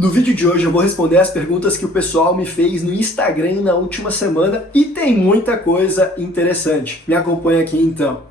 No vídeo de hoje eu vou responder as perguntas que o pessoal me fez no Instagram na última semana e tem muita coisa interessante. Me acompanha aqui então.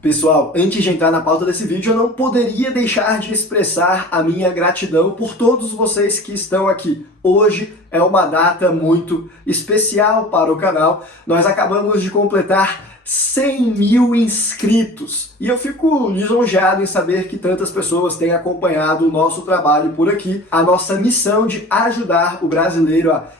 Pessoal, antes de entrar na pauta desse vídeo, eu não poderia deixar de expressar a minha gratidão por todos vocês que estão aqui. Hoje é uma data muito especial para o canal. Nós acabamos de completar 100 mil inscritos. E eu fico lisonjeado em saber que tantas pessoas têm acompanhado o nosso trabalho por aqui, a nossa missão de ajudar o brasileiro a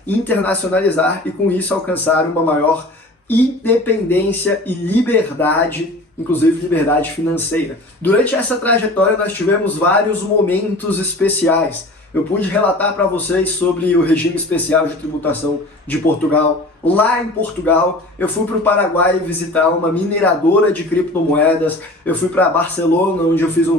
internacionalizar e com isso alcançar uma maior independência e liberdade, inclusive liberdade financeira. Durante essa trajetória nós tivemos vários momentos especiais. Eu pude relatar para vocês sobre o regime especial de tributação de Portugal. Lá em Portugal, eu fui para o Paraguai visitar uma mineradora de criptomoedas. Eu fui para Barcelona, onde eu fiz um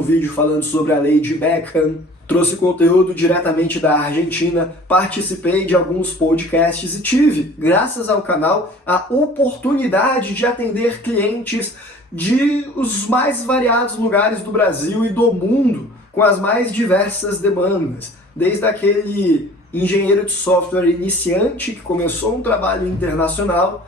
vídeo falando sobre a lei de Beckham. Trouxe conteúdo diretamente da Argentina, participei de alguns podcasts e tive, graças ao canal, a oportunidade de atender clientes de os mais variados lugares do Brasil e do mundo, com as mais diversas demandas, desde aquele engenheiro de software iniciante que começou um trabalho internacional,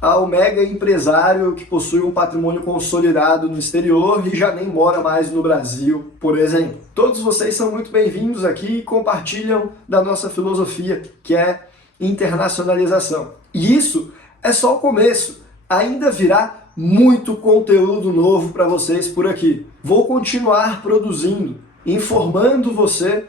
ao mega empresário que possui um patrimônio consolidado no exterior e já nem mora mais no Brasil, por exemplo. Todos vocês são muito bem-vindos aqui e compartilham da nossa filosofia, que é internacionalização. E isso é só o começo, ainda virá muito conteúdo novo para vocês por aqui. Vou continuar produzindo, informando você,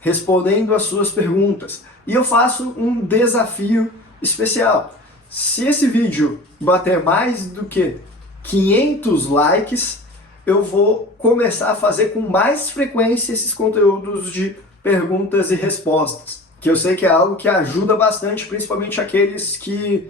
respondendo as suas perguntas. E eu faço um desafio especial. Se esse vídeo bater mais do que 500 likes, eu vou começar a fazer com mais frequência esses conteúdos de perguntas e respostas, que eu sei que é algo que ajuda bastante, principalmente aqueles que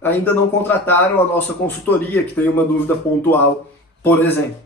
ainda não contrataram a nossa consultoria, que tem uma dúvida pontual, por exemplo.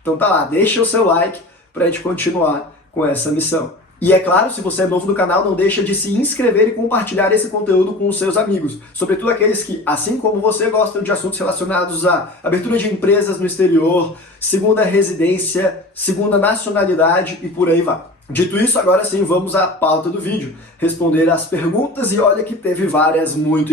Então tá lá, deixa o seu like para a gente continuar com essa missão. E é claro, se você é novo no canal, não deixa de se inscrever e compartilhar esse conteúdo com os seus amigos. Sobretudo aqueles que, assim como você, gostam de assuntos relacionados à abertura de empresas no exterior, segunda residência, segunda nacionalidade e por aí vai. Dito isso, agora sim, vamos à pauta do vídeo. Responder as perguntas e olha que teve várias muito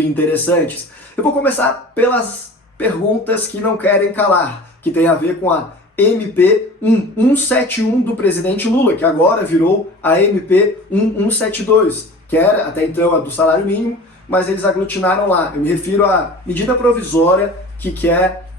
interessantes. Eu vou começar pelas perguntas que não querem calar, que tem a ver com a MP 1171 do presidente Lula, que agora virou a MP 1172, que era até então a do salário mínimo, mas eles aglutinaram lá. Eu me refiro à medida provisória que quer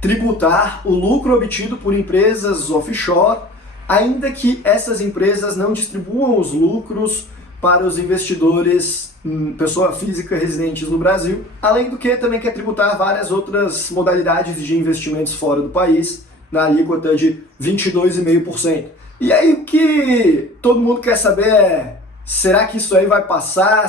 tributar o lucro obtido por empresas offshore, ainda que essas empresas não distribuam os lucros para os investidores, pessoa física residentes no Brasil, além do que também quer tributar várias outras modalidades de investimentos fora do país, na alíquota de 22,5%. E aí o que todo mundo quer saber é, será que isso aí vai passar?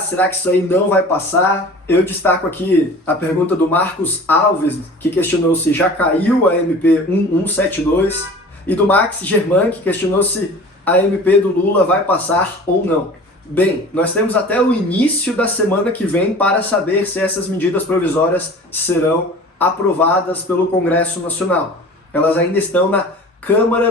Será que isso aí não vai passar? Eu destaco aqui a pergunta do Marcos Alves, que questionou se já caiu a MP 1172, e do Max Germán, que questionou se a MP do Lula vai passar ou não. Bem, nós temos até o início da semana que vem para saber se essas medidas provisórias serão aprovadas pelo Congresso Nacional. Elas ainda estão na Câmara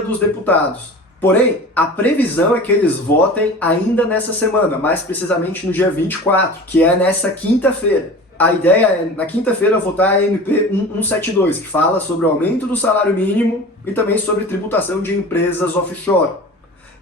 dos Deputados. Porém, a previsão é que eles votem ainda nessa semana, mais precisamente no dia 24, que é nessa quinta-feira. A ideia é, na quinta-feira, votar a MP 1172, que fala sobre o aumento do salário mínimo e também sobre tributação de empresas offshore.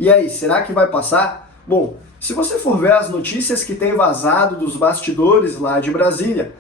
E aí, será que vai passar? Bom, se você for ver as notícias que têm vazado dos bastidores lá de Brasília,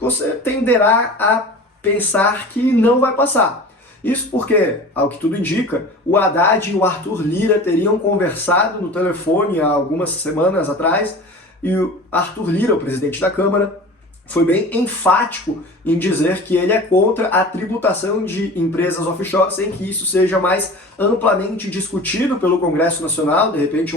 você tenderá a pensar que não vai passar. Isso porque, ao que tudo indica, o Haddad e o Arthur Lira teriam conversado no telefone há algumas semanas atrás, e o Arthur Lira, o presidente da Câmara, foi bem enfático em dizer que ele é contra a tributação de empresas offshore, sem que isso seja mais amplamente discutido pelo Congresso Nacional, de repente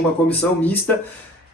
uma comissão mista,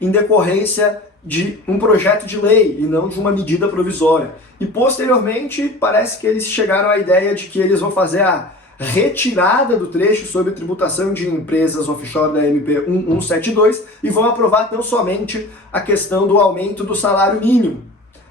em decorrência de um projeto de lei e não de uma medida provisória. E posteriormente parece que eles chegaram à ideia de que eles vão fazer a retirada do trecho sobre tributação de empresas offshore da MP 1172 e vão aprovar tão somente a questão do aumento do salário mínimo,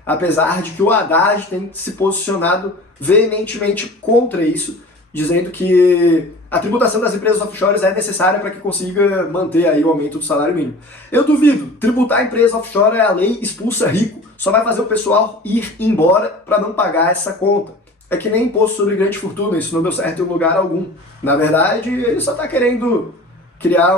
apesar de que o Haddad tem se posicionado veementemente contra isso, dizendo que a tributação das empresas offshores é necessária para que consiga manter aí o aumento do salário mínimo. Eu duvido, tributar a empresa offshore é a lei expulsa rico, só vai fazer o pessoal ir embora para não pagar essa conta. É que nem imposto sobre grande fortuna, isso não deu certo em lugar algum. Na verdade, ele só está querendo criar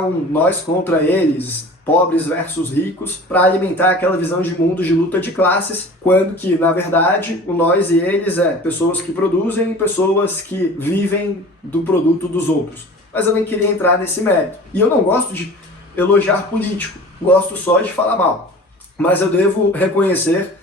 um nós contra eles, pobres versus ricos, para alimentar aquela visão de mundo de luta de classes, quando que, na verdade, o nós e eles é pessoas que produzem e pessoas que vivem do produto dos outros. Mas eu nem queria entrar nesse mérito. E eu não gosto de elogiar político, gosto só de falar mal. Mas eu devo reconhecer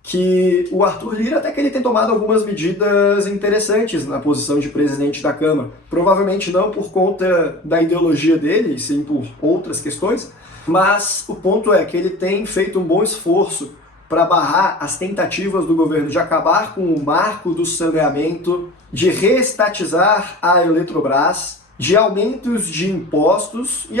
que o Arthur Lira até que ele tem tomado algumas medidas interessantes na posição de presidente da Câmara. Provavelmente não por conta da ideologia dele, sim por outras questões, mas o ponto é que ele tem feito um bom esforço para barrar as tentativas do governo de acabar com o marco do saneamento, de reestatizar a Eletrobras, de aumentos de impostos e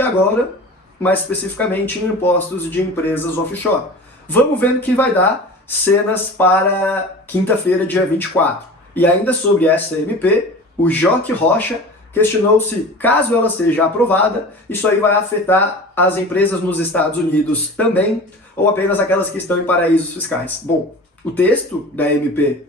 agora, mais especificamente, em impostos de empresas offshore. Vamos ver no que vai dar. Cenas para quinta-feira, dia 24. E ainda sobre essa MP, o Joque Rocha questionou se, caso ela seja aprovada, isso aí vai afetar as empresas nos Estados Unidos também, ou apenas aquelas que estão em paraísos fiscais. Bom, o texto da MP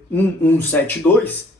1172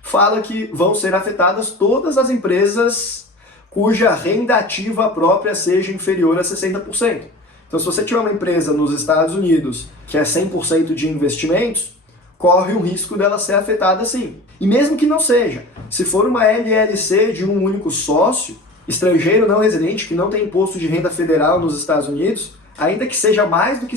fala que vão ser afetadas todas as empresas cuja renda ativa própria seja inferior a 60%. Então, se você tiver uma empresa nos Estados Unidos que é 100% de investimentos, corre o risco dela ser afetada sim. E mesmo que não seja, se for uma LLC de um único sócio, estrangeiro não residente, que não tem imposto de renda federal nos Estados Unidos, ainda que seja mais do que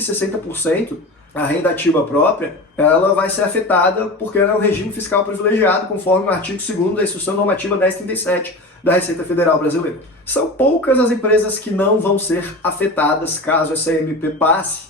60%, a renda ativa própria, ela vai ser afetada porque ela é um regime fiscal privilegiado, conforme o artigo 2º da Instrução Normativa 1037 da Receita Federal Brasileira. São poucas as empresas que não vão ser afetadas caso essa MP passe,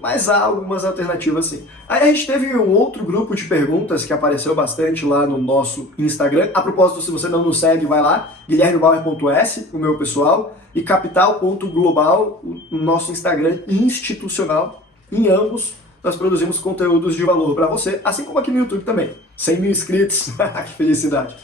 mas há algumas alternativas sim. Aí a gente teve um outro grupo de perguntas que apareceu bastante lá no nosso Instagram. A propósito, se você não nos segue, vai lá, guilhermebauer.s, o meu pessoal, e capital.global, o nosso Instagram institucional. Em ambos, nós produzimos conteúdos de valor para você, assim como aqui no YouTube também. 100 mil inscritos, que felicidade.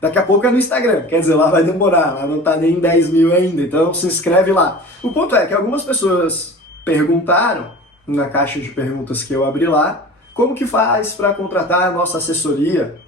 Daqui a pouco é no Instagram, quer dizer, lá vai demorar, lá não tá nem em 10 mil ainda, então se inscreve lá. O ponto é que algumas pessoas perguntaram, na caixa de perguntas que eu abri lá, como que faz para contratar a nossa assessoria?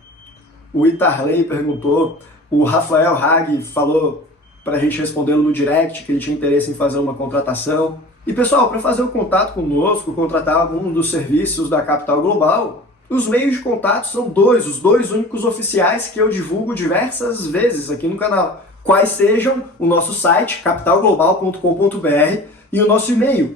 O Itarley perguntou, o Rafael Hag falou para a gente respondê-lo no direct que ele tinha interesse em fazer uma contratação. E pessoal, para fazer o contato conosco, contratar algum dos serviços da Capital Global, os meios de contato são os dois únicos oficiais que eu divulgo diversas vezes aqui no canal. Quais sejam o nosso site, capitalglobal.com.br, e o nosso e-mail,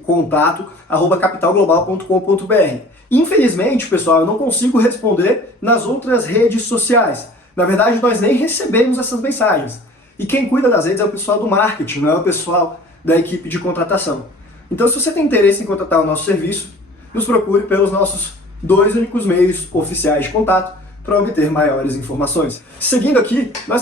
contato@capitalglobal.com.br. Infelizmente, pessoal, eu não consigo responder nas outras redes sociais. Na verdade, nós nem recebemos essas mensagens. E quem cuida das redes é o pessoal do marketing, não é o pessoal da equipe de contratação. Então, se você tem interesse em contratar o nosso serviço, nos procure pelos nossos dois únicos meios oficiais de contato para obter maiores informações. Seguindo aqui, nós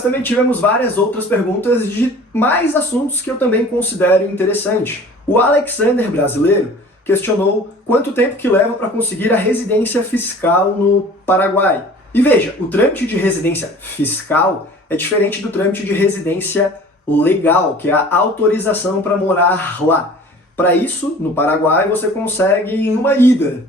também tivemos várias outras perguntas de mais assuntos que eu também considero interessante. O Alexander brasileiro questionou quanto tempo que leva para conseguir a residência fiscal no Paraguai. E veja, o trâmite de residência fiscal é diferente do trâmite de residência legal, que é a autorização para morar lá. Para isso, no Paraguai, você consegue em uma ida.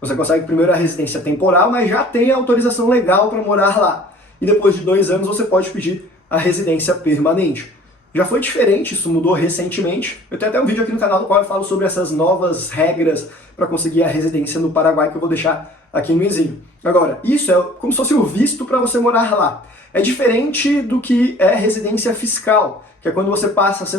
Você consegue primeiro a residência temporal, mas já tem a autorização legal para morar lá. E depois de 2 anos você pode pedir a residência permanente. Já foi diferente, isso mudou recentemente. Eu tenho até um vídeo aqui no canal no qual eu falo sobre essas novas regras para conseguir a residência no Paraguai, que eu vou deixar aqui no exílio. Agora, isso é como se fosse o visto para você morar lá. É diferente do que é residência fiscal, que é quando você passa a ser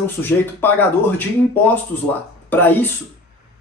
um sujeito pagador de impostos lá. Para isso,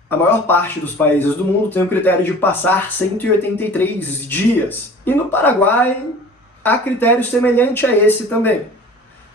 a maior parte dos países do mundo tem o critério de passar 183 dias. E no Paraguai, há critério semelhante a esse também.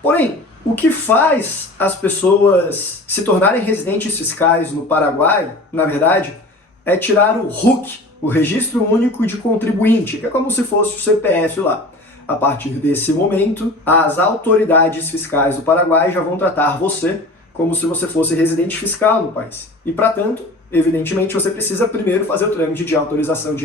Porém, o que faz as pessoas se tornarem residentes fiscais no Paraguai, na verdade, é tirar o RUC, o Registro Único de Contribuinte, que é como se fosse o CPF lá. A partir desse momento, as autoridades fiscais do Paraguai já vão tratar você como se você fosse residente fiscal no país. E, para tanto, evidentemente você precisa primeiro fazer o trâmite de autorização de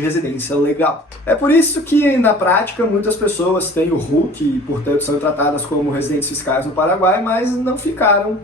residência legal. É por isso que, na prática, muitas pessoas têm o RUC e, portanto, são tratadas como residentes fiscais no Paraguai, mas não ficaram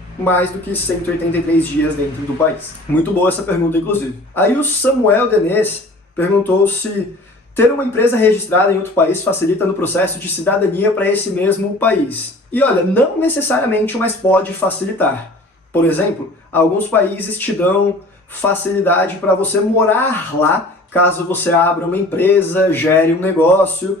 mais do que 183 dias dentro do país. Muito boa essa pergunta, inclusive. Aí o Samuel Denez perguntou se ter uma empresa registrada em outro país facilita no processo de cidadania para esse mesmo país. E olha, não necessariamente, mas pode facilitar. Por exemplo, alguns países te dão facilidade para você morar lá, caso você abra uma empresa, gere um negócio,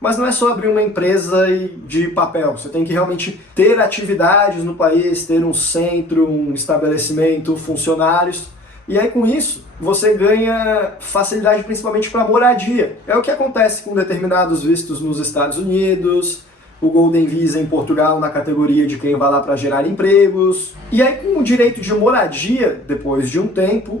mas não é só abrir uma empresa de papel, você tem que realmente ter atividades no país, ter um centro, um estabelecimento, funcionários, e aí com isso você ganha facilidade principalmente para moradia. É o que acontece com determinados vistos nos Estados Unidos, o Golden Visa em Portugal na categoria de quem vai lá para gerar empregos. E aí com o direito de moradia, depois de um tempo,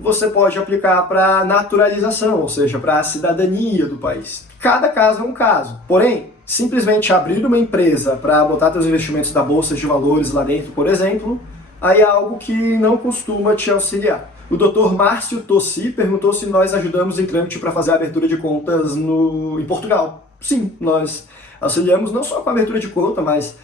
você pode aplicar para naturalização, ou seja, para a cidadania do país. Cada caso é um caso. Porém, simplesmente abrir uma empresa para botar seus investimentos da Bolsa de Valores lá dentro, por exemplo, aí é algo que não costuma te auxiliar. O Dr. Márcio Tossi perguntou se nós ajudamos em trâmite para fazer a abertura de contas em Portugal. Sim, nós auxiliamos não só com a abertura de conta, mas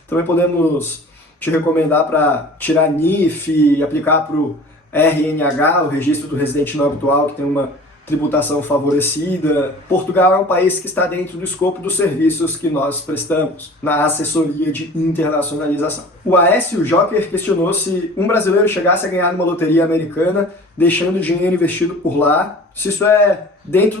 também podemos te recomendar para tirar NIF e aplicar para o RNH, o Registro do Residente Não Habitual, que tem uma tributação favorecida. Portugal é um país que está dentro do escopo dos serviços que nós prestamos na assessoria de internacionalização. O Aécio Joker questionou se um brasileiro chegasse a ganhar numa loteria americana, deixando o dinheiro investido por lá, se isso é dentro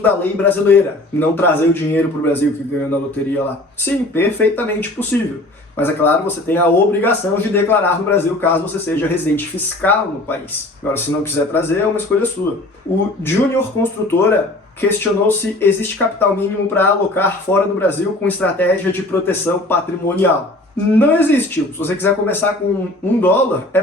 da lei brasileira, não trazer o dinheiro para o Brasil que ganhou na loteria lá. Sim, perfeitamente possível. Mas é claro, você tem a obrigação de declarar no Brasil caso você seja residente fiscal no país. Agora, se não quiser trazer, é uma escolha sua. O Júnior Construtora questionou se existe capital mínimo para alocar fora do Brasil com estratégia de proteção patrimonial. Não existe. Se você quiser começar com $1, é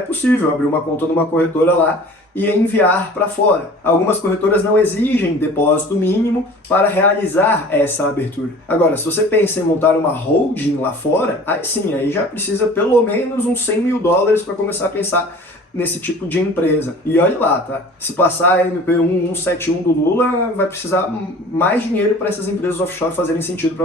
possível abrir uma conta numa corretora lá e enviar para fora. Algumas corretoras não exigem depósito mínimo para realizar essa abertura. Agora, se você pensa em montar uma holding lá fora, aí sim, aí já precisa pelo menos uns $100 mil para começar a pensar nesse tipo de empresa. E olha lá, tá? Se passar a MP 1171 do Lula, vai precisar mais dinheiro para essas empresas offshore fazerem sentido para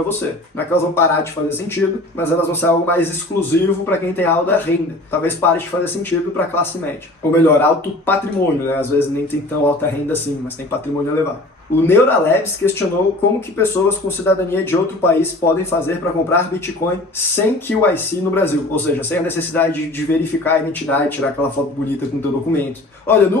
você. Não é que elas vão parar de fazer sentido, mas elas vão ser algo mais exclusivo para quem tem alta renda. Talvez pare de fazer sentido para a classe média. Ou melhor, alto patrimônio, né? Às vezes nem tem tão alta renda assim, mas tem patrimônio elevado. O Neuralabs questionou como que pessoas com cidadania de outro país podem fazer para comprar Bitcoin sem QIC no Brasil, ou seja, sem a necessidade de verificar a identidade, tirar aquela foto bonita com o teu documento. Olha, no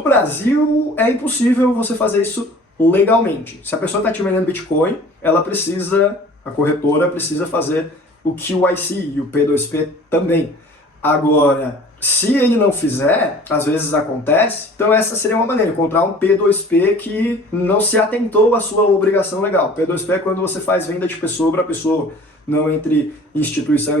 Brasil é impossível você fazer isso legalmente. Se a pessoa está te vendendo Bitcoin, a corretora precisa fazer o QIC e o P2P também. Agora, se ele não fizer, às vezes acontece, então essa seria uma maneira, encontrar um P2P que não se atentou à sua obrigação legal. P2P é quando você faz venda de pessoa para pessoa, não entre instituição e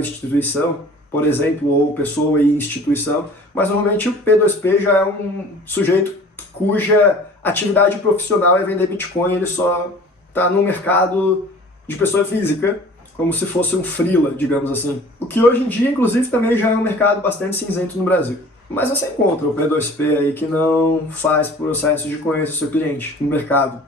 instituição, por exemplo, ou pessoa e instituição, mas normalmente o P2P já é um sujeito cuja atividade profissional é vender Bitcoin, ele só está no mercado de pessoa física, como se fosse um freela, digamos assim. O que hoje em dia, inclusive, também já é um mercado bastante cinzento no Brasil. Mas você encontra o P2P aí que não faz processo de conhecer o seu cliente no mercado,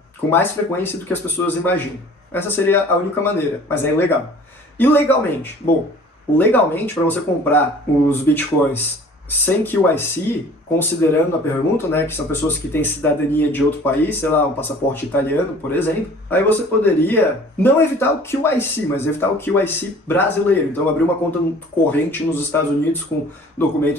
com mais frequência do que as pessoas imaginam. Essa seria a única maneira, mas é ilegal. Ilegalmente, bom, legalmente, para você comprar os Bitcoins sem QIC, considerando a pergunta, né, que são pessoas que têm cidadania de outro país, sei lá, um passaporte italiano, por exemplo, aí você poderia não evitar o QIC, mas evitar o QIC brasileiro. Então, abrir uma conta corrente nos Estados Unidos com documento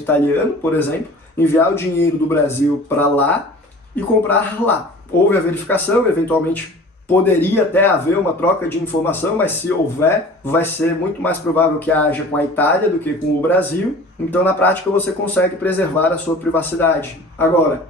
italiano, por exemplo, enviar o dinheiro do Brasil para lá e comprar lá. Houve a verificação, eventualmente poderia até haver uma troca de informação, mas se houver, vai ser muito mais provável que haja com a Itália do que com o Brasil. Então, na prática, você consegue preservar a sua privacidade. Agora,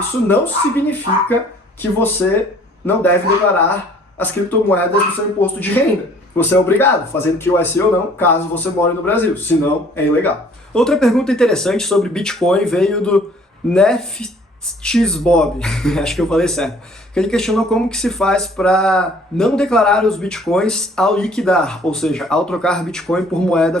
isso não significa que você não deve declarar as criptomoedas no seu imposto de renda. Você é obrigado, fazendo QIC ou não, caso você more no Brasil. Se não, é ilegal. Outra pergunta interessante sobre Bitcoin veio do Neftsbob, acho que eu falei certo. Ele questionou como que se faz para não declarar os bitcoins ao liquidar, ou seja, ao trocar bitcoin por moeda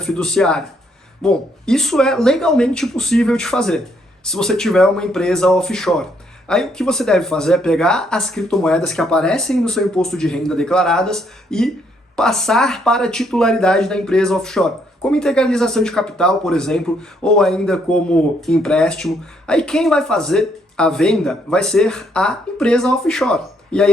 fiduciária. Bom, isso é legalmente possível de fazer, se você tiver uma empresa offshore. Aí o que você deve fazer é pegar as criptomoedas que aparecem no seu imposto de renda declaradas e passar para a titularidade da empresa offshore, como integralização de capital, por exemplo, ou ainda como empréstimo. Aí quem vai fazer a venda vai ser a empresa offshore. E aí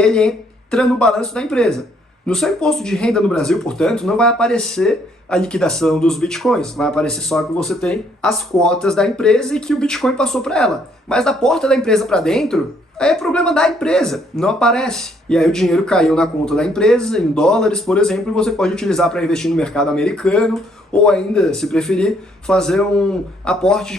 ele entra no balanço da empresa. No seu imposto de renda no Brasil, portanto, não vai aparecer a liquidação dos bitcoins, vai aparecer só que você tem as cotas da empresa e que o bitcoin passou para ela. Mas da porta da empresa para dentro, aí é problema da empresa, não aparece. E aí o dinheiro caiu na conta da empresa, em dólares, por exemplo, e você pode utilizar para investir no mercado americano, ou ainda, se preferir, fazer um aporte de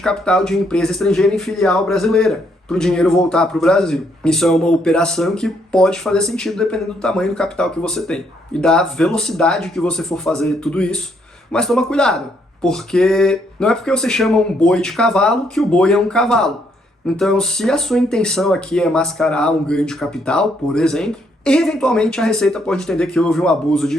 capital de empresa estrangeira em filial brasileira, para o dinheiro voltar para o Brasil. Isso é uma operação que pode fazer sentido dependendo do tamanho do capital que você tem e da velocidade que você for fazer tudo isso. Mas toma cuidado, porque não é porque você chama um boi de cavalo que o boi é um cavalo. Então, se a sua intenção aqui é mascarar um ganho de capital, por exemplo, eventualmente a Receita pode entender que houve um abuso de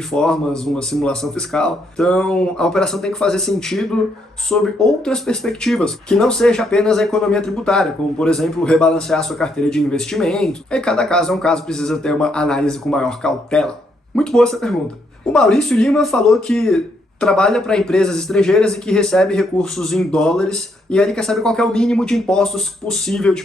formas, uma simulação fiscal. Então, a operação tem que fazer sentido sob outras perspectivas, que não seja apenas a economia tributária, como, por exemplo, rebalancear sua carteira de investimento. E cada caso é um caso, precisa ter uma análise com maior cautela. Muito boa essa pergunta. O Maurício Lima falou que trabalha para empresas estrangeiras e que recebe recursos em dólares, e aí ele quer saber qual que é o mínimo de impostos possível de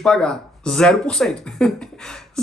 pagar. 0%.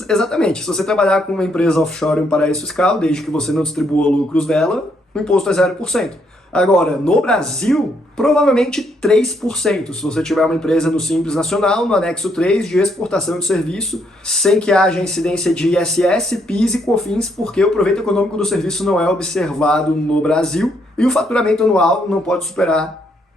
Exatamente. Se você trabalhar com uma empresa offshore em um paraíso fiscal, desde que você não distribua lucros dela, o imposto é 0%. Agora, no Brasil, provavelmente 3%, se você tiver uma empresa no Simples Nacional, no anexo 3 de exportação de serviço, sem que haja incidência de ISS, PIS e COFINS, porque o proveito econômico do serviço não é observado no Brasil, e o faturamento anual não pode superar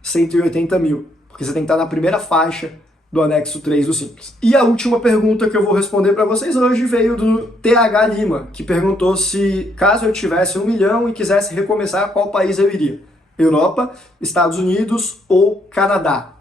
180 mil, porque você tem que estar na primeira faixa do anexo 3 do Simples. E a última pergunta que eu vou responder para vocês hoje veio do TH Lima, que perguntou se, caso eu tivesse 1 milhão e quisesse recomeçar, qual país eu iria? Europa, Estados Unidos ou Canadá?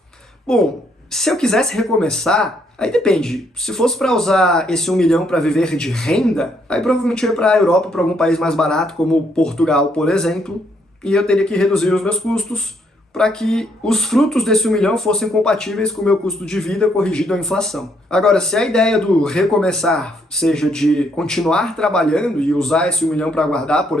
Bom, se eu quisesse recomeçar, aí depende. Se fosse para usar esse 1 milhão para viver de renda, aí provavelmente eu ia para a Europa, para algum país mais barato, como Portugal, por exemplo, e eu teria que reduzir os meus custos para que os frutos desse 1 milhão fossem compatíveis com o meu custo de vida corrigido à inflação. Agora, se a ideia do recomeçar seja de continuar trabalhando e usar esse 1 milhão para guardar, por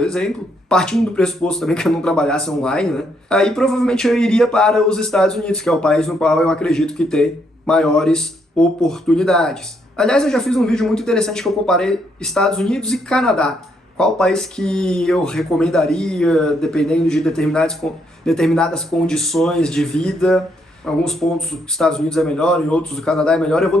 exemplo, partindo do pressuposto também que eu não trabalhasse online, né? Aí provavelmente eu iria para os Estados Unidos, que é o país no qual eu acredito que tem maiores oportunidades. Aliás, eu já fiz um vídeo muito interessante que eu comparei Estados Unidos e Canadá. Qual país que eu recomendaria, dependendo de determinadas condições de vida. Em alguns pontos os Estados Unidos é melhor, em outros o Canadá é melhor. Eu vou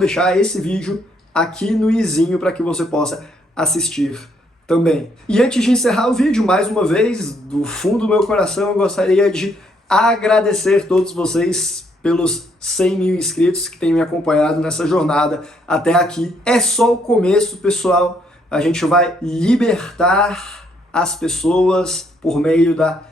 deixar esse vídeo aqui no izinho para que você possa assistir também. E antes de encerrar o vídeo, mais uma vez, do fundo do meu coração, eu gostaria de agradecer todos vocês pelos 100 mil inscritos que têm me acompanhado nessa jornada até aqui. É só o começo, pessoal. A gente vai libertar as pessoas por meio da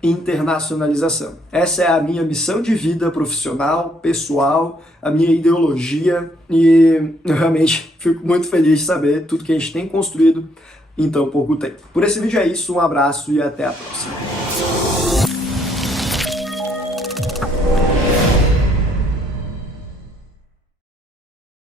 internacionalização. Essa é a minha missão de vida profissional, pessoal, a minha ideologia, e eu realmente fico muito feliz de saber tudo que a gente tem construído em tão pouco tempo. Por esse vídeo é isso, um abraço e até a próxima.